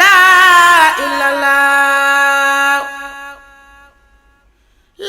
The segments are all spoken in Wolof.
ilaha illallah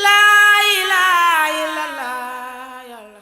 la ilaha illallah yàlla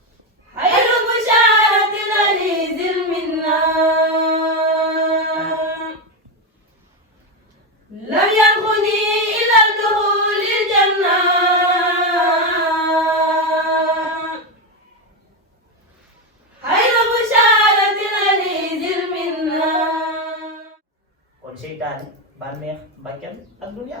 seytaane bànneex bakkan ak dunya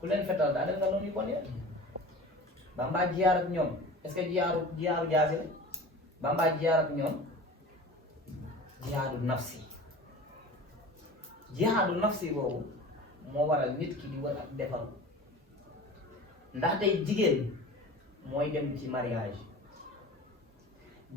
ku leen fetal daa def nga noonu yu bon ya Bamba jiyaar ak ñoom est-ce que jiyaaru jaasi la Bamba jiyaar ak ñoom jihaadu nafsi boobu moo waral nit ki di war ak defal ndax tey jigéen mooy dem ci mariage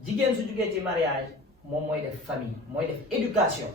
jigéen su jugee ci mariage moom mooy def famille mooy def éducation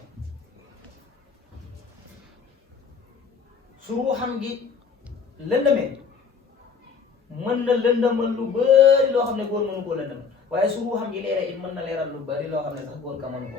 su ruuxam gi lëndëmee mën na lëndëmal lu bari loo xam ne góor mënu koo lëndëm waaye su ruuxam gi leeree it mën na leeral lu bari loo xam ne sax góor ka mënu ko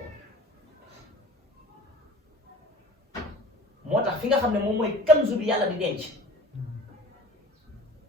moo tax fi nga xam ne moom mooy kanzu bi yàlla di denc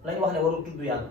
lañu wax ne warul tudd yàlla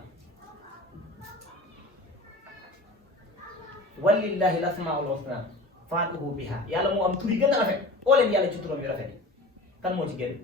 walillahi lasmaul husna fad'uhu biha yàlla moo am tur yi gën a rafet oo leen yàlla ci turam yu rafet yi kan moo ci génn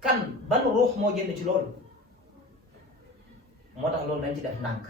kan ban ruux moo génn ci loolu moo tax loolu nañ ci def ndànk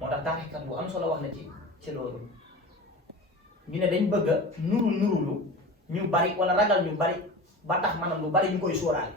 moo tax taarixkat bu am solo wax na ci loolu ñu ne dañ bëgg a nurulu ñu bari wala ragal ñu bari ba tax maanaam lu bari ñu koy sóoraale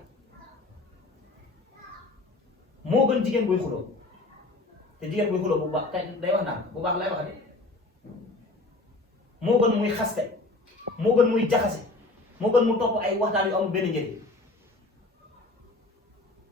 moo gën jigéen buy xuloo te jigéen buy xuloo bu baax kay day wax naan bu baax lay wax de moo gën muy xaste moo gën muy jaxase moo gën mu topp ay waxtaan yu amul benn njëriñ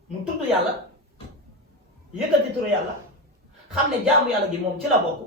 mu tudd yàlla yëkkati turu yàlla xam ne jaamu yàlla gi moom ci la bokk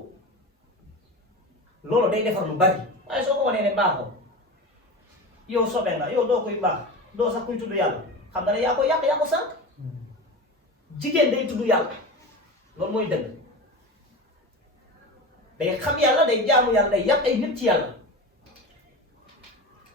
loolu day defar lu bari waaye soo ko wanee ne baaxoo yow sobee nga yow doo koy baax doo sax kuy tudd yàlla xam nga ne yaa ko yàq yaa ko sànq jigéen day tudd yàlla loolu mooy dëgg day xam yàlla day jaamu yàlla day yàq ay nit ci yàlla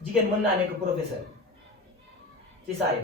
jigéen mën naa nekk professeur ci saa yi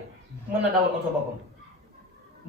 mën na dawal oto boppam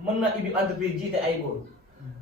mën na ubbi entreprise jiite ay góor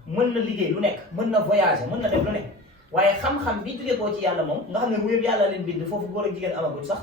mën na liggéey lu nekk mën na voyager mën na def lu nekk waaye xam-xam bi jóge koo ci yàlla moom nga xam ne mu yëpp yàlla leen bind foofu góor ak jigéen amagul sax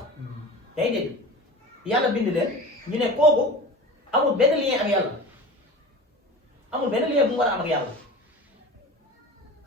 day dégg yàlla bind leen ñu ne kooku amul benn lien ak yàlla amul benn lien bu mu war a am ak yàlla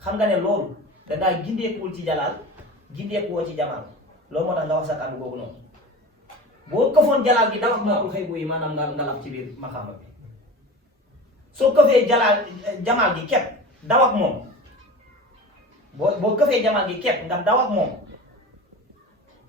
xam nga ne loolu dangaa gindeekuwul ci jalaal gindeekuwoo ci jamaal loolu moo tax nga wax sa kàddu googu noonu boo këfoon jalaal gi daw ak moo xëy buy maanaam nga lab ci biir maxaama bi soo këfee jamaal gi kepp daw ak moom boo këfee jamaal gi kepp nga daw ak moom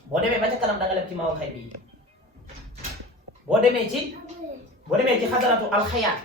boo demee ba ca kanam da nga leb ci maawul xay bii boo demee ci xadaratu alxayaat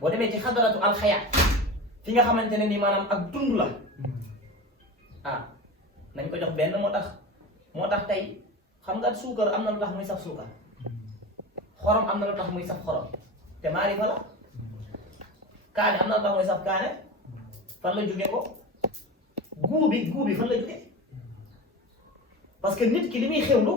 boo demee ci xadaratu alxayaat fi nga xamante ne ni maanaam ak dund la ah nañ ko jox benn moo tax tey xam nga suukar am na lu tax muy saf suukar xorom am na lu tax muy saf xorom te maarifa la kaane am na lu tax muy saf kaane fan la jóge ko guu bi fan la jóge parce que nit ki li muy xewlu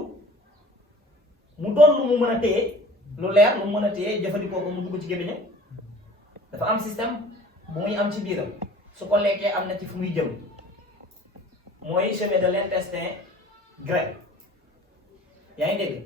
mu doon lu mu mën a téye lu leer lu mu mën a téye jëfandikoo ko mu dugg ci gémmiñam dafa am système bu muy am ci biiram su ko lekkee am na ci fu muy jëm mooy chemin de l'intestin grêle yaa ngi dégg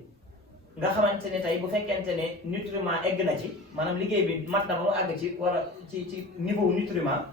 nga xamante ne tey bu fekkente ne nutriment egg na ci maanaam liggéey bi mat na ba mu àgg ci wala ci niveau nutriment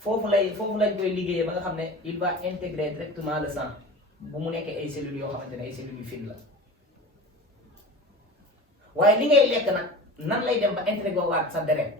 foofu lañ koy liggéeyee ba nga xam ne il va intégrer directement le sang bu mu nekkee ay cellules yoo xamante ne ay cellules yu fine la waaye li ngay lekk nag nan lay dem ba intégré waat sa deret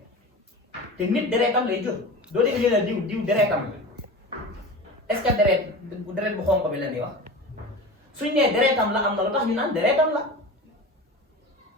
te nit deretam lay jur doo dégg ñu ne diw deretam la est-ce que deret bu xonq bi la ñuy wax suñ nee deretam la am na lu tax ñu naan deretam la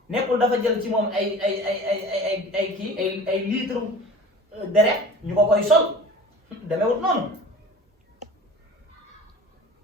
nekkul dafa jël ci moom ay litre deret ñu ko koy sol demewut noonu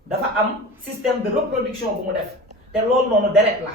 dafa am système de reproduction bu mu def te loolu noonu deret la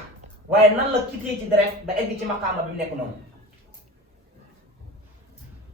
waaye nan la kitee ci deret ba egg ci maqaama bi mu nekk noonu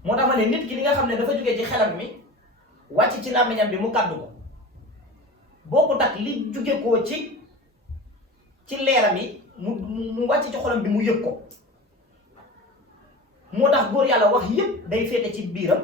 moo tax ma ne nit ki li nga xam ne dafa jógee ci xelam mi wàcc ci làmmiñam bi mu kàddu ko bokkut ak li jóge koo ci leeram yi mu wàcc ci xolam bi mu yëg ko moo tax góor yàlla wax yépp day féete ci biiram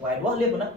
waaye du wax lépp nag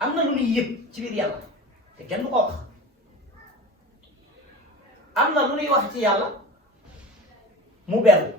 am na lu ñuy yëg ci biir yàlla te kenn du ko wax am na lu ñuy wax ci yàlla mu beru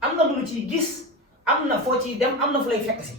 am na lu ñu ciy gis am na foo ciy dem am na fu lay fekk si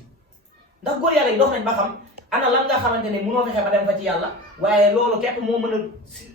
ndax góor yàlla yi dox nañ ba xam ana lan nga xamante ne mënoo fexe ba dem fa ci yàlla waaye loolu képp moo mën a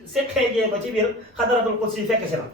seqee ko ci biir xadaratul qudsi fekk si la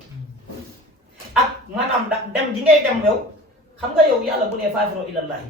ak maanaam ndax dem gi ngay dem yow xam nga yow yàlla bu nee faafiroo ilallahi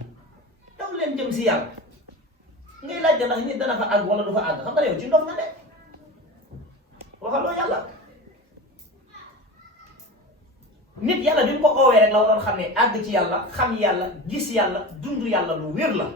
daw leen jëm si yàlla ngay laajte ndax nit dana fa àgg wala du fa àgg xam nga yow ci ndox na de waxaloo yàlla nit yàlla bi mu ko oowee rek la waroon xam ne àgg ci yàlla xam yàlla gis yàlla dund yàlla lu wér la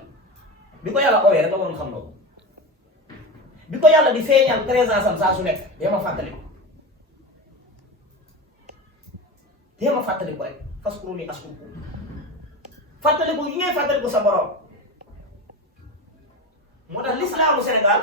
bi ko yàlla oowee rek la waroon xam loolu bi ko yàlla di feeñal présence am saa su nekk dama fàttali ko rek faskuruni askurkum fàttali ko yi ngay fàttali ko sa borom moo tax l'islaamu Sénégal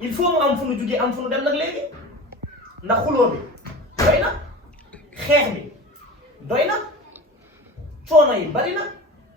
il faut mu am fu nu jugee am fu nu dem nag léegi ndax xuloo bi doy na xeex bi doy na coono yi bari na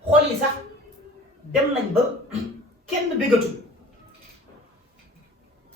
xol yi sax dem nañ ba kenn béggatu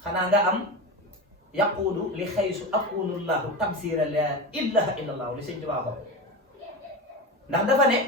xanaa nga am yaquulu li xaysu aqulu llahu tabsira la ilaha illa allahu li sëñ Tuubaa ko ndax dafa ne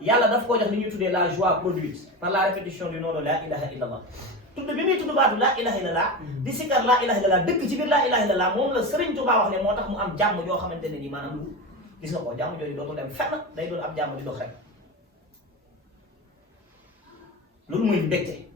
yàlla daf koo jox li ñuy tuddee la joie produite par la répétition du nom de la ilaha illa allah tudd bi muy tudd baatu laa ilaha illallah di sikkar laa ilaha illallah dëkk ci biir laa ilaha illallah moom la Sëriñ Tuubaa wax ne moo tax mu am jàmm joo xamante ne nii maanaam lu gis nga ko jàmm jooju dootul dem fenn day doon am jàmm di dox rek loolu mooy mbégte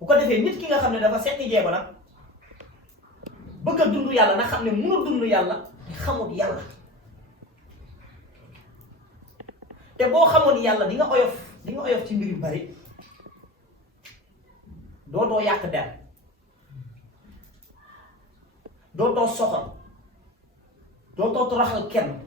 bu ko defee nit ki nga xam ne dafa seeti jeego nag bëgg a dund yàlla nag xam ne mënul dund yàlla te xamut yàlla te boo xamoon yàlla di nga oyof ci mbir yu bari dootoo yàq der dootoo soxal dootoo toroxal kenn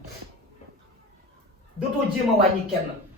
dootoo jéem a wàññi kenn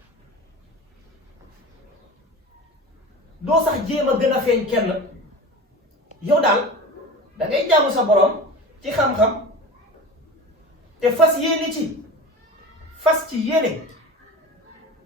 doo sax jéem a gën a feeñ kenn yow daal da ngay jaamu sa borom ci xam-xam te fas ci yéene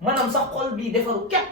maanaam sa xol bii defaru képp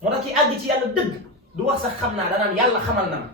moo tax ki àgg ci yàlla dëgg du wax sax xam naa danaan yàlla xamal na ma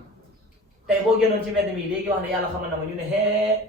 tey boo génnoon ci mbedd mi léegi wax ne yàlla xamal na ma ñu ne hee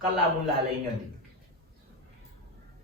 kàllaamul laa lay ñondi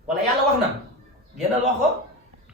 wala yàlla wax na génnal wax ko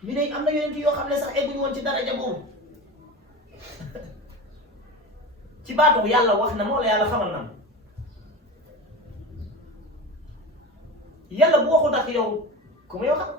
ñu ne am na yonent yoo xam ne sax egguñu woon ci daraja boobu ci baatu yàlla wax na ma wala yàlla xamal na ma yàlla bu waxul ak yow ku muy waxal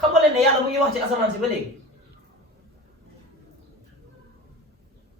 xam nga leen ne yàlla mu ngi wax ci asamaan si ba léegi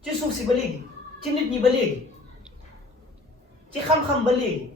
ci suuf si ba léegi ci nit ñi ba léegi ci xam-xam ba léegi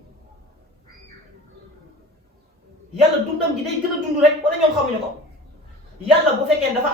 yàlla dundam gi day gën a dund rek wala ñoom xamuñu ko yàlla bu fekkee dafa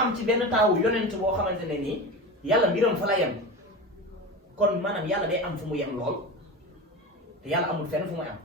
am ci benn taawu yonent boo xamante ne nii yàlla mbiram fa la yem kon maanaam yàlla day am fu mu yem lool te yàlla amul fenn fu mu am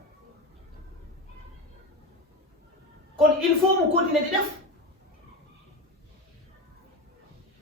kon il faut mu continuer di def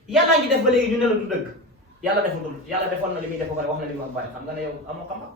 yàllaa ngi def ba léegi ñu ne la du dëgg yàlla defoon na li muy def ba pare wax na li mu wax ba pare xam nga ne yow amoo xam-xam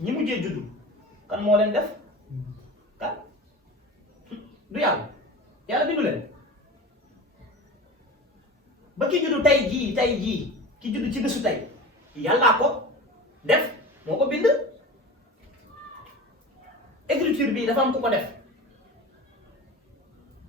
ñi mujjee juddu kan moo leen def kan du yàlla bindu leen ba ki juddu tey jii ki juddu ci bésu tey yàllaa ko def moo ko bind écriture bi dafa am ku ko def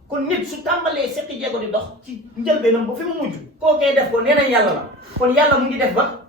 kon nit su tàmbalee seqi jéego di dox ci njëlbeenam ba fi mu mujj kookee def ko nee nañ yàlla la kon yàlla mu ngi def ba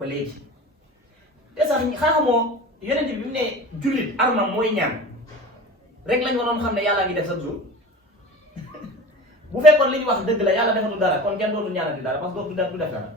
léegi te sax xaaxamoo yonent bi mu ne jullit armam mooy ñaan rek lañ waroon xam ne yàlla ngi def chaque jour bu fekkoon li ñu wax dëgg la yàlla defalu dara kon kenn dootu ñaanati dara parce que du def dara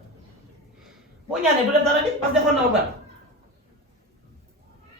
boo ñaanee du def dara di parce que defoon na ba pare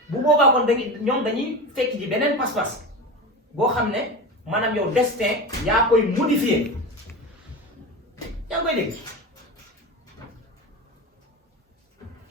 bu boobaa kon ñoom dañuy fekk ji beneen pas-pas boo xam ne maanaam yow destin yaa koy modifier yaa ngi koy dégg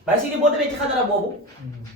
waaye si ni boo demee ci xadara boobu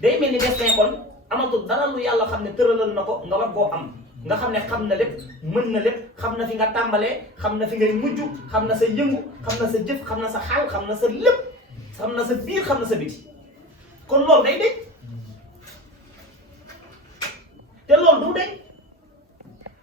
day mel ni destin kon amatul dara lu yàlla xam ne tëralal na ko nga war koo am nga xam ne xam na lépp mën na lépp xam na fi nga tàmbalee xam na fi ngay mujj xam na sa yëngu xam na sa jëf xam na sa xaal xam na sa lépp xam na sa biir xam na sa biti kon loolu day dégg te loolu du dégg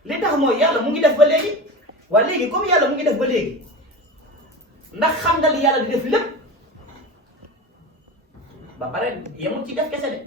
li tax mooy yàlla mu ngi def ba léegi waaye léegi comme yàlla mu ngi def ba léegi ndax xam nga li yàlla di def lépp ba pare yemul ci def kese de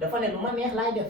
dafa ne lu ma neex laay def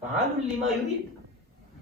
fa'aalun limaa yuriid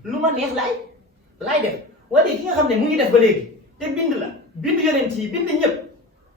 lu ma neex laay def waaye léegi ki nga xam ne mu ngi def ba léegi te bind la bind yonent yi bind ñëpp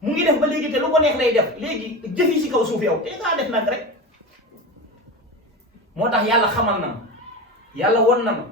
mu ngi def ba léegi te lu ko neex lay def léegi jëf yi ci kaw suuf yow te ngaa def nag rek moo tax yàlla xamal na ma yàlla won na ma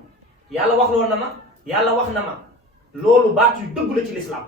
yàlla waxloo na ma yàlla wax na ma loolu baat yu dëgg la ci lislaam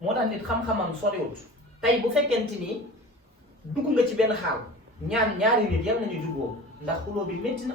moo tax nit xam-xamam soriwut tey bu fekkente ni dugg nga ci benn xaal ñaari nit yal nañu juboo ndax xuloo bi métti na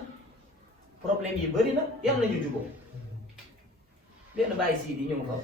problème yi bëri na yal nañu juboo benn bàyyi sii di ñëw fa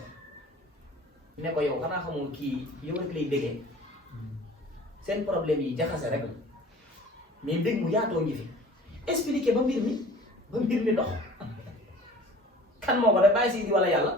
ne ko yow xanaa xamoo kii yow rek lay déggee seen problème yi jaxase rek la mais mbég mu yaatoo ngi fi expliqué ba mbir mi dox kan moo ko def bàyyi sii di wala yàlla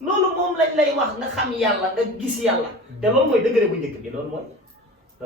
loolu moom lañ lay wax nga xam yàlla nga gis yàlla te loolu mooy degré bu njëkk bi loolu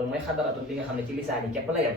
mooy xadaratun bi nga xam ne ci lisaan yi képp la yem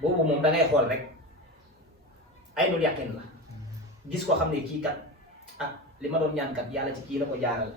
boobu moom da ngay xool rek ay nul yàqin la gis ko xam ne kii kat li ma doon ñaan kat yàlla ci kii la ko jaaral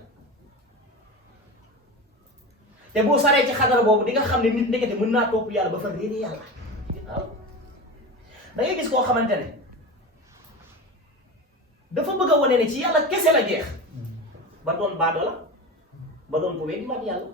te boo saree ci xadara boobu di nga xam ne nit ndekete mën naa topp yàlla ba fa réeri yàlla waaw da ngay gis koo xamante ne dafa bëgg a wane ne ci yàlla kese la jeex ba doon baado la ba doon ko weddi mat yàlla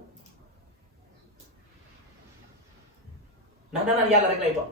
ndax danaan yàlla rek lay topp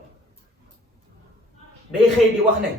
day xëy di wax ne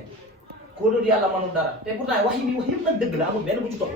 koo dul yàlla manul dara te pourtant wax yi muy wax yëpp nag dëgg la amul benn bu ci topp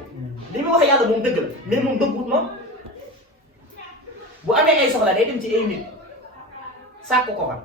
li muy wax yàlla moom dëgg la mais moom dëggut moom bu amee ay soxla day dem ci ay nit sàkk ko fa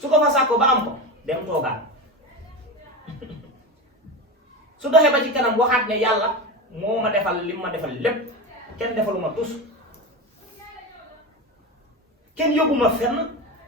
su ko fa sàkko ba am ko dem toogaat su doxee ba ci kanam waxaat ne yàlla moo ma defal li ma defal lépp kenn defaluma tus kenn yóbbuma fenn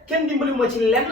kenn dimbaliwuma ci lenn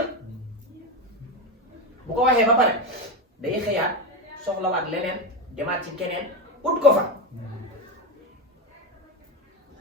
bu ko waxee ba pare day xëyaat soxlawaat leneen demaat ci keneen ut ko fa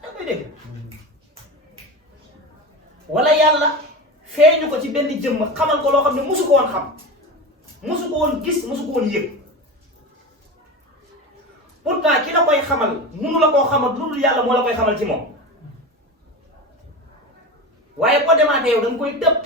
yaa ngi dégg wala yàlla feeñu ko ci benn jëmm xamal ko loo xam ne musu ko woon xam musu ko woon gis musu ko woon yëg pourtant ki la koy xamal munu la koo xamal lu dul yàlla moo la koy xamal ci moom waaye boo demaatee yow da nga koy tëb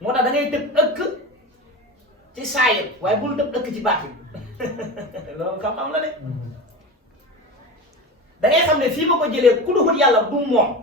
moo tax da ngay tëb ëkk ci saayir waaye bul tëb ëkk ci baatin loolu xam-xam la de da ngay xam ne fii ma ko jëlee ku duxut yàlla du moom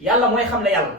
yàlla mooy xam ne yàlla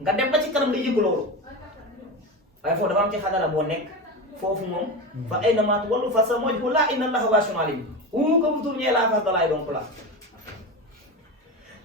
nga dem ba ci kanam nga yëg loolu waaye foofu dafa am ci xadara boo nekk foofu moom fa ay na maatu wallu fa sa moj bu laa inna allaha waasi'un aliim uu ko bu tur ñee laa fas dalaay donc la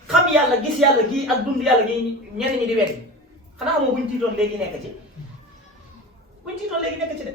xam yàlla gis yàlla gii ak dund yàlla gii ñenn ñi di weddi xanaa xamoo buñ tiitoon léegi nekk ci buñ tiitoon léegi nekk ci de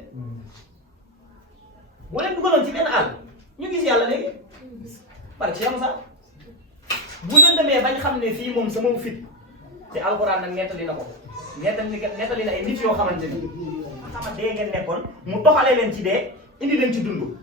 bu leen dugaloon ci benn àll ñu gis yàlla léegi parce que am sax bu lëndëmee bañ xam ne fii moom sama fit te alxuraan nag nettali na ko nettali na ay nit yoo xamante ni xama dee ngeen nekkoon mu toxalee leen ci dee indi leen ci dund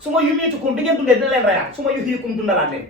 su ma yumeetukum bi ngeen dundee dina leen reyaat su ma yuhyikum dundalaat leen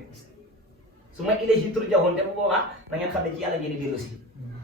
su ma ilayhi turja'uun te bu boobaa da ngeen xam ne ci yàlla ngeen di dellu si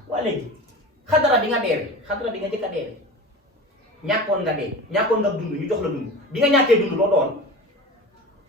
waa léegi xadara bi nga deewee xadara bi nga jëkk a deewee ñàkkoon nga dee ñàkkoon nga dund ñu jox la dund bi nga ñàkkee dund loo doon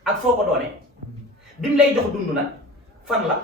ak foo ko doonee bi mu lay jox dund nag fan la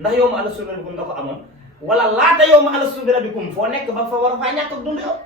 ndax yow ma alastu bi rabbikum nga ko amoon wala laata yow ma alastu bi rabbikum foo nekk ba fa war a faa ñàkk ak dund yow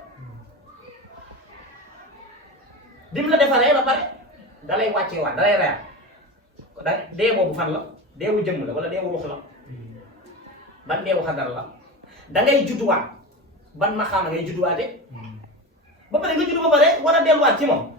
bi mu la defaree ba pare da lay wàccee waat da lay reyaat da dee boobu fan la deewu jëmm la wala deewu ruux la ban deewu xadar la da ngay judduwaat ban maxaama ngay judduwaatee ba pare nga juddu ba pare war a delluwaat ci moom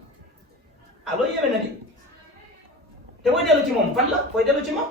ah loolu yéeme na di te booy dellu ci moom fan la booy dellu ci moom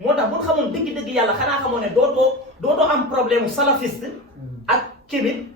moo tax bu ñu xamoon dëgg-dëgg yàlla xanaa xamoon ne dootoo am problème salafiste ak kémit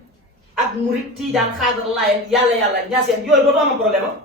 ak murit tiijaan xaadar laayeen yàlla ñaaseen yooyu dootoo am problème am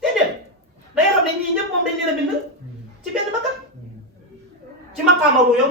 déedéet da nga xam ne ñii ñëpp moom dañ leen a bind ci benn bakkan ci maqaama boobu yow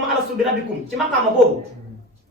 ma alastu bi rabbikum ci maqaama boobu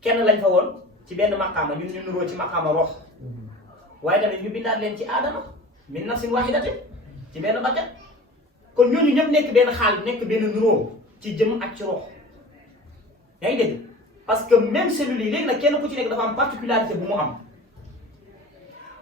kenn lañ fa woon ci benn maqaama ñun ñu nuroo ci maqaama rox waaye tamit ñu bindaat leen ci aadama min nafsin wahidatin ci benn bakkan kon ñooñu ñëpp nekk benn xaal nekk benn nuroo ci jëm ak ci rox yaa ngi dégg parce que même cellules yi léegi nag kenn ku ci nekk dafa am particularité bu mu am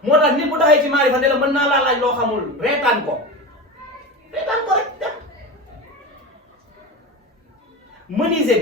moo tax nit bu taxee ci maarifa ne la mën naa laa laaj loo xamul reetaan ko rek dem menuisier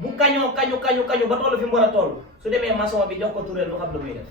bi bu kañu ba toll fi mu war a toll su demee maçon bi jox ko tureel lu xam lu muy def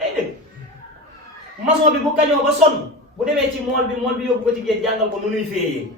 ay dégg maçon bi bu kañoo ba sonn bu demee ci mool bi yóbbu ko ci géej jàngal ko nu nuy féeyee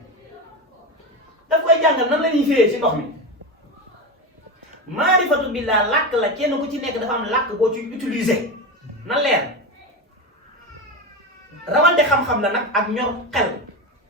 daf koy jàngal nan la ñuy féeyee ci ndox mi maarifatu billah làkk la kenn ku ci nekk dafa am làkk boo ci utiliser na leer rawante xam-xam la nag ak ñor xel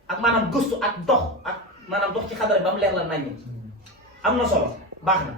ak maanaam gëstu ak dox ak maanaam dox ci xadara ba mu leer la naññ am na solo baax na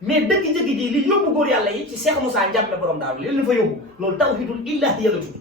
mais dëgg-dëgg ji li yóbbu góor yàlla yi ci Cheikh Moussa Ndiame borom daaw li leen fa yóbbu loolu tawhidul ilaahi yàlla tudd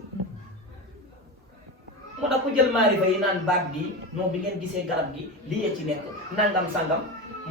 moo tax ku jël maarifa yi naan baat bi non bi ngeen gisee garab gi lii yee ci nekk nangam sangam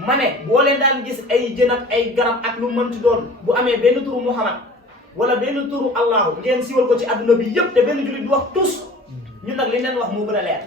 ma ne boo leen daan gis ay jën ak ay garab ak lu mënti doon bu amee benn turu Muhammad wala benn turu Allahu ngeen siwal ko ci adduna bi yëpp te benn jullit du wax tus ñun nag li leen wax moo gën a leer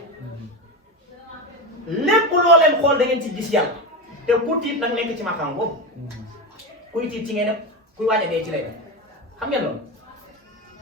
lépp loo leen xool da ngeen ci gis yàlla te ku tiit nag nekk ci maqaam boobu kuy tiit ci ngay def kuy waaj a dee ci lay def xam ngeen loolu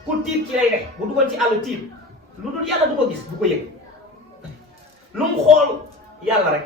ku tiit ci lay def bu duggoon ci àll tiit lu dul yàlla du ko gis du ko yëg lu mu xool yàlla rek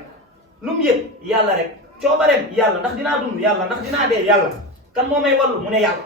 lu mu yëg yàlla rek coobareem yàlla ndax dinaa dund yàlla ndax dinaa dee yàlla kan moo may wallu mu ne yàlla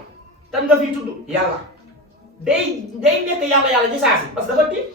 kan nga fiy tudd yàlla day nekk yàlla ci saa si parce que dafa tiit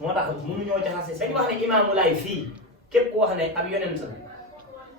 moo tax mënuñoo jaxase dañu wax ne imaamu laay fii képp ku wax ne ab yonent la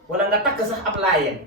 wala nga takk sax ab laayeen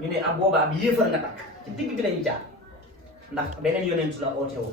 ñu ne ab booba ab yéefar nga takk ci digg bi lañu jaar ndax beneen yonent la oote woo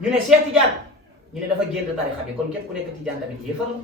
ñu ne Cheikh Tidiane ñu ne dafa génn tarixa bi kon képp ku nekk Tidiane tamit yéefar la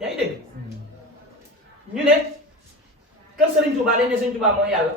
yaa ngi dégg ñu ne kër Serigne Touba dañ ne Serigne Touba mooy yàlla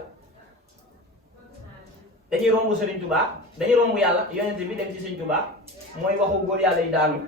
dañuy romb Serigne Touba dañuy romb yàlla yonent bi dem ci Serigne Touba mooy waxu góor yàlla yi daanu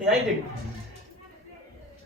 yaa ngi dégg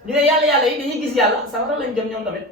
ñu ne yàlla yi dañuy gis yàlla safara lañ jëm ñoom tamit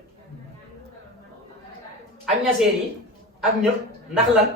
ak ñaseen yi ak ñëpp ndax lan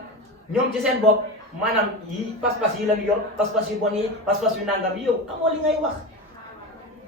ñoom ci seen bopp maanaam yi pas-pas yi lañu yor pas-pas yu bon yi pas-pas yu nangam yi yow amoo li ngay wax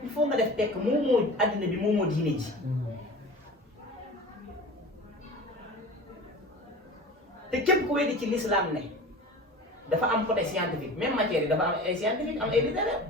il faut nga def tekk moom moo addina bi moom moo diine ji te képp ku weddi ci l'islam ne dafa am côté scientifique même matière yi dafa am ay scientifique am ay littéraire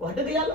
wax dëgg yàlla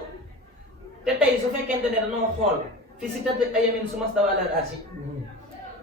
te tey su fekkente ne dañoo xool fi si tëdd ayamin su mastawa alal arshi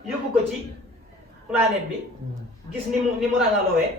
yóbbu ko ci planète bi gis ni mu rangalowee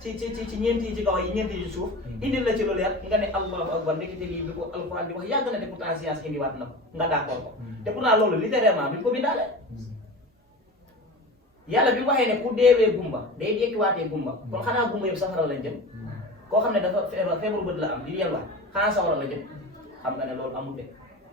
ci ñeenti yi ci kaw yi ñeenti yi ci suuf indil la ci lu leer nga ne allahu akbar ndekete lii bi ko alquran di wax yàgg na te pourtant science indiwaat na ko nga d'accord ko te pourtant loolu littérairement bi ko bindaale yàlla bi mu waxee ne ku deewee gumba day dekkiwaatee gumba kon xanaa gumba yëpp safara lañ jëm koo xam ne dafa feebaru bët la am di yelwaat xanaa safara la jëm xam nga ne loolu amul de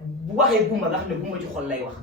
bu waxee gumba nga xam ne gumba ci xol lay wax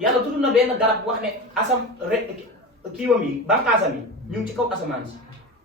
yàlla tudd na benn garab wax ne kiiwam yi bànqaasam yi ñu ngi ci kaw asamaan si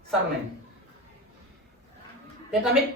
sar nañ te tamit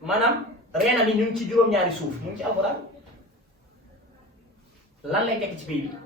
maanaam reenam yi ñu ngi ci juróom-ñaari suuf mu ngi ci alxuraan lan lay tekk ci pays bi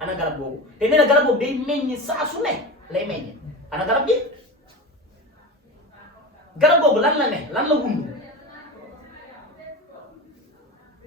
ana garab boobu te nee na garab boobu day meññ saa su ne lay meññ ana garab gi garab boobu lan la ne lan la wund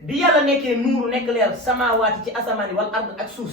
bi yàlla nekkee nuuru nekk leer samaawaati ci asamaan yi wal ard ak suuf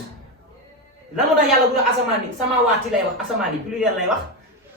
lan moo tax yàlla bu wax asamaan yi samaawaati lay wax asamaan yi pluriel lay wax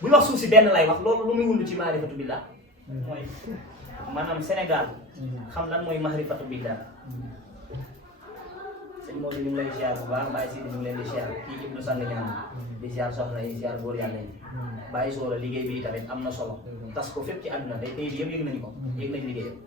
buy wax suuf si benn lay wax loolu lu muy wund ci maarifatu billah mooy maanaam Sénégal xam lan mooy maarifatu billah sëñ Maodo ñu ngi lay ziar bu baax Baye Sidi ñu ngi leen di ziar kii Ibnu Sang ñaan di ziar soxna yi ziar góor yàlla yi Baye Soora liggéey bi tamit am na solo tas ko fépp ci àdduna day tey yëpp yëg nañu ko yëg nañu liggéeyam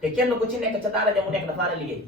te kenn ku ci nekk ca daara ja mu nekk dafa war a liggéey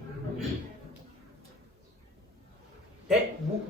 te bu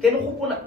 kenn xupp nag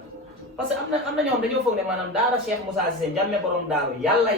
parce que am na ñoom dañoo foog ne maanaam daara Cheikh Moussa Cissé Ndiamé borom daaru yàlla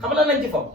xam la nañ ci foog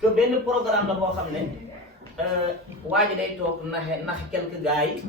que benn programme la boo xam ne waa ji day toog nax quelques gars yi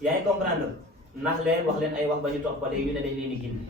yaa ngi comprendre nax leen wax leen ay wax ba ñu toog ba léegi ñu ne dañ leen di gindi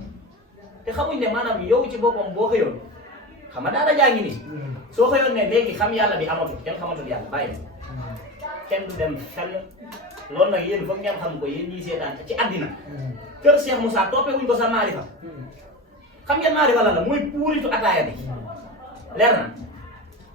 te xamuñ ne maanaam yow ci boppam boo xëyoon xam nga daara jaa ngi nii soo xëyoon ne léegi xam yàlla bi amatul kenn xamatul yàlla bàyyi kenn du dem fenn loolu nag yéen foog ngeen xam ko yéen ñii seetaan ci àddina kër Cheikh Moussa toppee wuñ ko sa maarifa xam ngeen maarifa lan la mooy puuritu ataaya bi leer na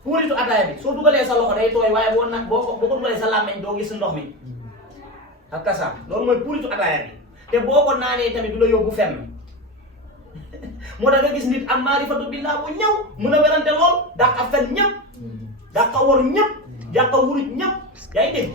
puuritu ataaya bi soo dugalee sa loxo day tooy waaye boo ko dugalee sa làmmeñ doo gis ndox mi ak kasa loolu mooy puuritu ataaya bi te boo ko naanee tamit du la yóbbu fenn moo tax nga gis nit am maarifatu billah bu ñëw mun a werante lool daa a fen ñëpp daa a wor ñëpp daa a wuruj ñëpp yaa ngi dégg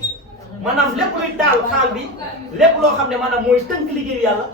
maanaam lépp luy taal xaal bi lépp loo xam ne maanaam mooy tënk liggéeyu yàlla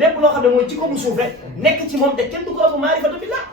lépp loo xam ne mooy ci ko bu suufe nekk ci moom te kenn du ko ëpp maarifatu billah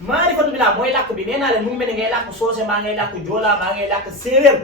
maarifatu billah mooy làkk bi nee naa leen mu ngi mel ni ngay làkk soose maa ngay làkk joolaa maa ngay làkk séeréer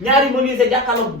ñaari menuisier jàkkaarloog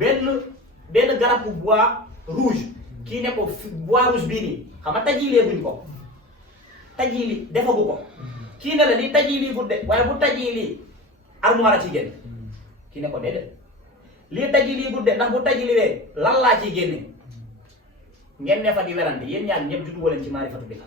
benn garab bu bois rouge kii ne ko bois rouge bii nii xam nga tajilee buñ ko tajili defagu ko kii ne la li tajili bu de waaye bu tajili armoire a ci génn kii ne ko déedéet lii tajili bu de ndax bu tajiliwee lan laa ciy génne ngeen ne fa di werante yéen ñaar ñëpp juddu waleen ci maarifatu billah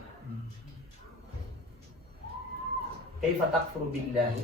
kayfa takfuru billahi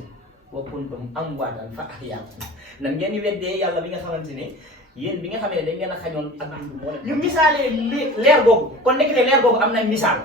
wa kuntum amwaatan fa ahyaakum nan ngeen di weddee yàlla bi nga xamante ne yéen bi nga xam ne dañ leen a xañoon ak dund moo ñu misaalee leer googu kon nekk ne leer googu am na misaal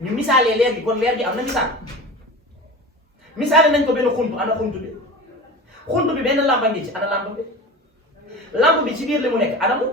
ñu misaalee leer gi kon leer gi am na misaal misaale nañ ko benn xuntu ana xuntu bi benn làmpa ngi ci ana lamp bi ci biir li mu nekk anamu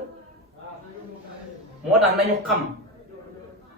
moo tax nañu xam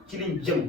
ci liñ jëm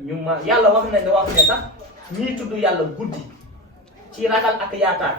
ñu ma yàlla wax na ne wax ne sax ñii tudd yàlla guddi ci ragal ak yaakaar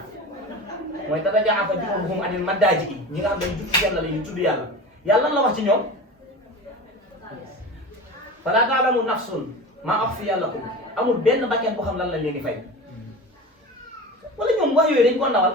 mooy tatajaafa junuubuhum anil madaaji ñi nga xam ne jukki seen la ñu tudd yàlla yàlla lan la wax ci ñoom falaa taalamu nafsun maa uxfiya lakum amul benn bakkeen boo xam lan la leen di fay wala ñoom wax yooyu dañ ko ndawal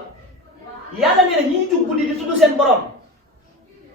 yàlla nee na ñi jug guddi di tudd seen borom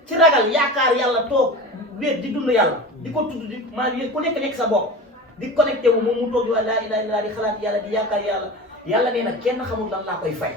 ci ragal yaakaar yàlla toog wéet di dund yàlla di ko tudd di maanaam ku nekk sa bopp di connecté wu moom mu toog di wax laa ilaaha illallaah di xalaat yàlla di yaakaar yàlla yàlla nee na kenn xamul lan laa koy fay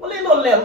wala loolu leeru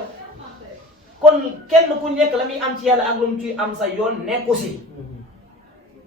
kon kenn ku nekk la muy am ci yàlla ak lu mu ciy am sa yoon nekku si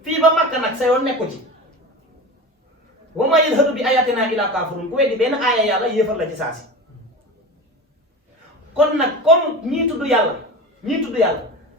fii ba Makka nag sa yoon nekku ci wa maa yajhadu bi ayaatinaa illaa kaafiruun ku weddi benn aaya yàlla yéefar la ci saasi kon nag comme ñii tudd yàlla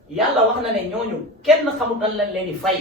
yàlla wax na ne ñooñu kenn xamul nan lañ leen di fay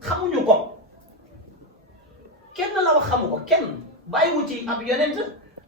xamuñu ko kenn la wax xamu ko kenn bàyyiwu ci ab yonent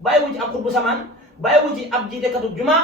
bàyyiwu ci ab xutbu samaan bàyyiwu ci ab jiitekatu juma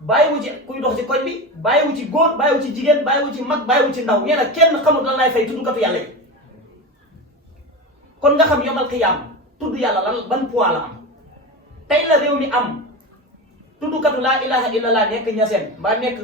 bàyyiwu ci kuy dox ci koñ bi bàyyiwu ci góor bàyyiwu ci jigéen bàyyiwu ci mag bàyyiwu ci ndaw nee na kenn xamul lan lay fay tuddkatu yàlla yi kon nga xam yomal xiyaam tudd yàlla lan ban poids la am tey la réew mi am tuddkatu laa ilaha illallah nekk ñaseen mbaa nekk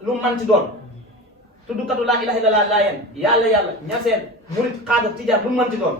lu manti doon tuddkatu laa ilaha illallah laayeen yàlla ñaseen murit xaadir tijaan lu manti doon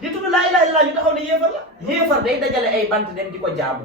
di tudd laa ilaha illallah ñu taxaw ne yéefar la yéefar day dajale ay bant dem di ko jaamu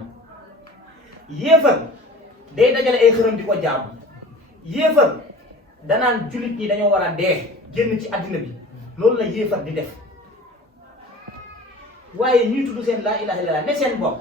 yéefar day dajale ay xërëm di ko jaamu yéefar danaan jullit ñi dañoo war a dee génn ci àddina bi loolu la yéefar di def waaye ñuy tudd seen laa ilaha illallah ne seen bopp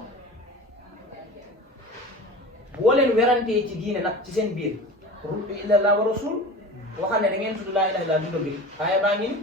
boo leen werantee ci diine nag ci seen biir ruutu illallah wa rasul waxal ne da ngeen tudd laa ilaha illallah du dëgg aaya baa ngi nii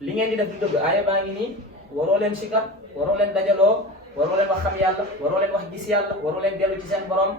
li ngeen di def du dëgg aaya baa ngi nii waroo leen sikar waroo leen dajaloo waroo leen wax xam yàlla waroo leen wax gis yàlla waroo leen dellu ci seen borom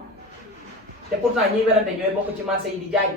te pourtant ñiy werante ñooy bokk ci marché yi di jaay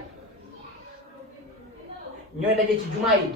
ñooy daje ci jumaa yi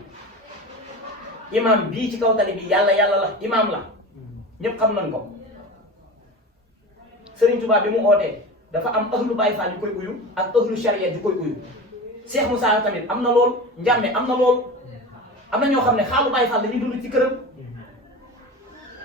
imam bii ci kaw tali bi yàlla la imam la ñëpp xam nañ ko Serigne Touba bi mu ootee dafa am ahlu Baye Fall yu koy uyu ak ahlu charia yu koy uyu Cheikh Moussa tamit am na lool Ndiame am na lool am na ñoo xam ne xaalu Baye Fall dañuy dund ci këram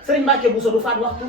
Serigne Mbacke Bousso du faat waxtu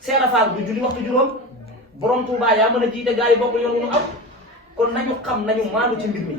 Seera Fall du julli waxtu juróom borom Touba yaa mën a jiite gars yi bokk yoon wu ñu aw kon nañu xam nañu maandu ci mbir mi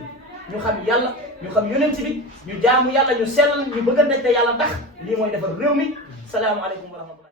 ñu xam yàlla ñu xam yonent bi ñu jaamu yàlla ñu sellal ñu bëgg a nekk te yàlla tax lii mooy defar réew mi salaamualeykum wa rahmatullah.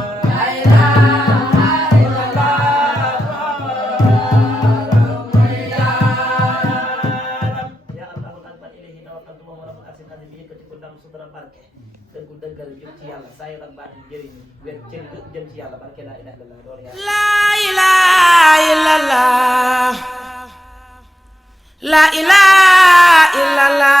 La ilaha illallah